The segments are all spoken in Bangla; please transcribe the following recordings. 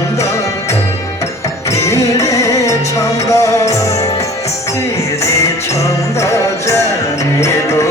ছন্দ কিরে ছন্দ কিরে ছন্দ জানিলো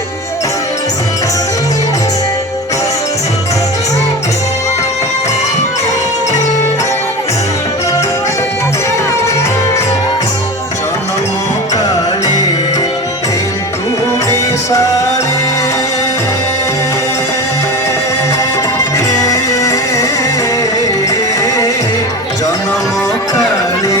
জনমকালে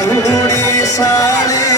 তুড়ি সারে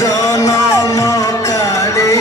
জনমকালে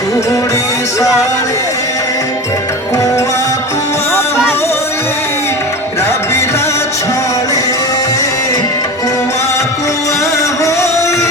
তুড়ি সারে কুয়া কুয়া হই রাবিলা ছড়ে কুয়া কুয়া হই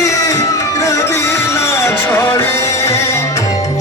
রাবিলা ছড়ে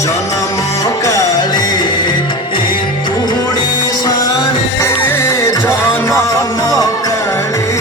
জনমকালে তুড়ি সারে জনমকালে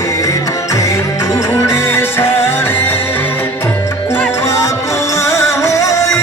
তুড়ি সারে কুয়া কুয়া হই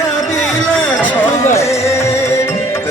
রাবিলা ছড়ে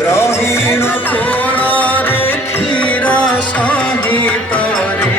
রহিণ কোণরে ক্ষীরা সহিতরে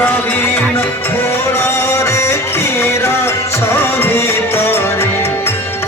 রহিণ কোণরে ক্ষীরা সহিতরে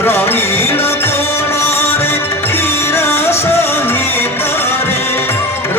রহিণ কোণরে ক্ষীরা সহিতরে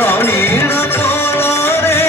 রহিণ কোণরে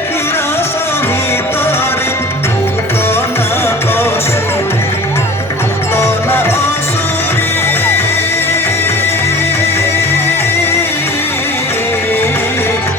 ক্ষীরা সহিতরে পুতনা অসুরি পুতনা অসুরি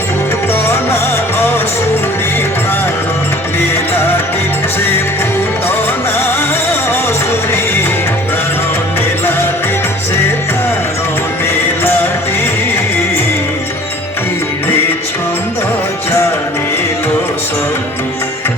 পুতনা অসুরি প্রাণ লীলাটি সে পুতনা অসুরি প্রাণ লীলাটি সে প্রাণ লীলাটি কিরে ছন্দ জানিল সখী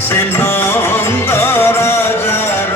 সে নন্দ রাজার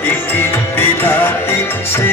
টিকি বিলাটি সে